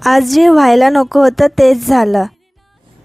आज जे व्हायला नको होतं तेच झालं.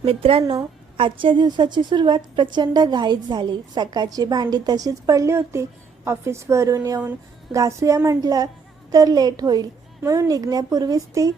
मित्रांनो, आजच्या दिवसाची सुरुवात प्रचंड घाईत झाली. सकाळची भांडी तशीच पडली होती. ऑफिसवरून येऊन घासूया म्हटलं तर लेट होईल म्हणून निघण्यापूर्वीच ती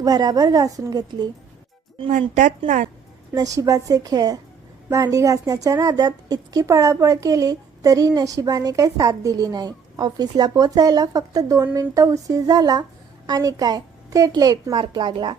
भराभर घासून घेतली. म्हणतात ना, नशिबाचे खेळ. भांडी घासण्याच्या नादात इतकी पळापळ केली तरी नशिबाने काही साथ दिली नाही. ऑफिसला पोचायला फक्त 2 मिनिटं उशीर झाला आणि काय थेट लेट मार्क लागला.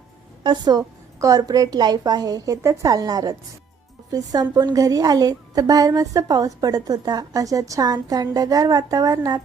असो, कॉर्पोरेट लाईफ आहे, हे तर चालणारच. ऑफिस संपून घरी आले तर बाहेर मस्त पाऊस पडत होता. अशा छान थंडगार वातावरणात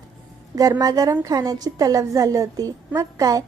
गरमागरम खाण्याची तलब झाली होती. मग काय,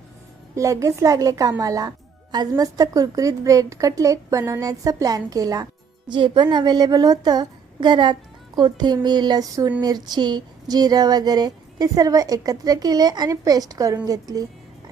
लगेच लागले कामाला. आज मस्त कुरकुरीत ब्रेड कटलेट बनवण्याचा प्लॅन केला. जे पण अवेलेबल होतं घरात, कोथिंबीर, लसूण, मिरची, जिरं वगैरे ते सर्व एकत्र केले आणि पेस्ट करून घेतली.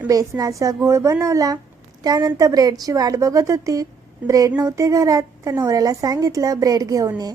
बेसनाचा घोळ बनवला. त्यानंतर ब्रेडची वाट बघत होती. ब्रेड नव्हते घरात तर नवऱ्याला सांगितलं ब्रेड घेऊन ये.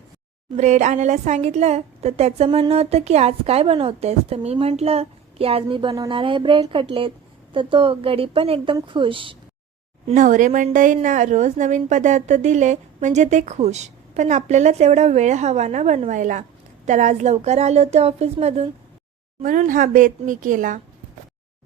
ब्रेड आणायला सांगितलं तर त्याचं म्हणणं होतं की आज काय बनवतेस. तर मी म्हटलं की आज मी बनवणार आहे ब्रेड कटलेट. तर तो गडी पण एकदम खुश. नवरे मंडळींना रोज नवीन पदार्थ दिले म्हणजे ते खुश, पण आपल्याला तेवढा वेळ हवा ना बनवायला. तर आज लवकर आले होते ऑफिसमधून म्हणून हा बेत मी केला.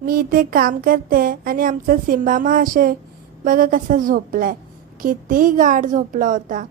मी इथे काम करते आणि आमचा सिम्बा महाशय बघा कसा झोपलाय. किती गाढ झोपला होता.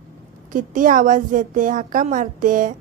किती आवाज देते, हाका मारते,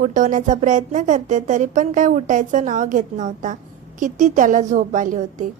उठवण्याचा प्रयत्न करते तरी पण काय उठायचं नाव घेत नव्हता. किती त्याला झोप आली होती.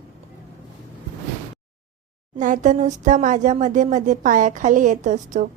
नाहीतर नुसता माझ्या मध्ये मध्ये पायाखाली येत असतो.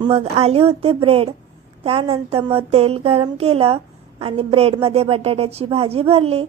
मग आले होते ब्रेड. त्यानंतर मग तेल गरम केलं आणि ब्रेडमध्ये बटाट्याची भाजी भरली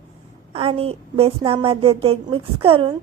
आणि बेसनामध्ये ते मिक्स करून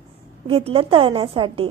घेतले तळण्यासाठी.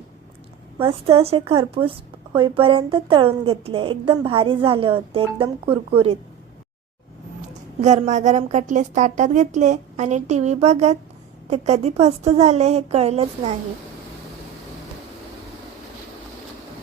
मस्त असे खरपूस होईपर्यंत तळून घेतले. एकदम भारी झाले होते, एकदम कुरकुरीत. गरमागरम कटलेट ताटात घेतले आणि टी व्ही बघत ते कधी फस्त झाले हे कळलंच नाही.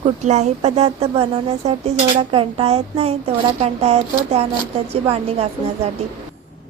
कुठलाही पदार्थ बनवण्यासाठी जेवढा कंटाळा येत नाही तेवढा कंटाळा येतो त्यानंतरची भांडी घासण्यासाठी.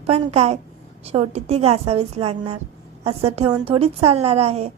पण काय, शेवटी ती घासावीच लागणार. असं ठेवून थोडीच चालणार आहे.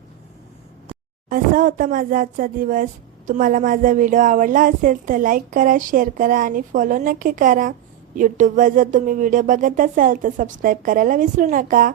असा होता माझा आजचा दिवस. तुम्हाला माझा व्हिडिओ आवडला असेल तर लाईक करा, शेअर करा आणि फॉलो नक्की करा. यूट्यूबवर जर तुम्ही व्हिडिओ बघत असाल तर सबस्क्राईब करायला विसरू नका.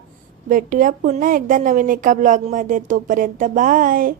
भेटूया पुन्हा एकदा नवीन एका ब्लॉगमध्ये. तोपर्यंत बाय.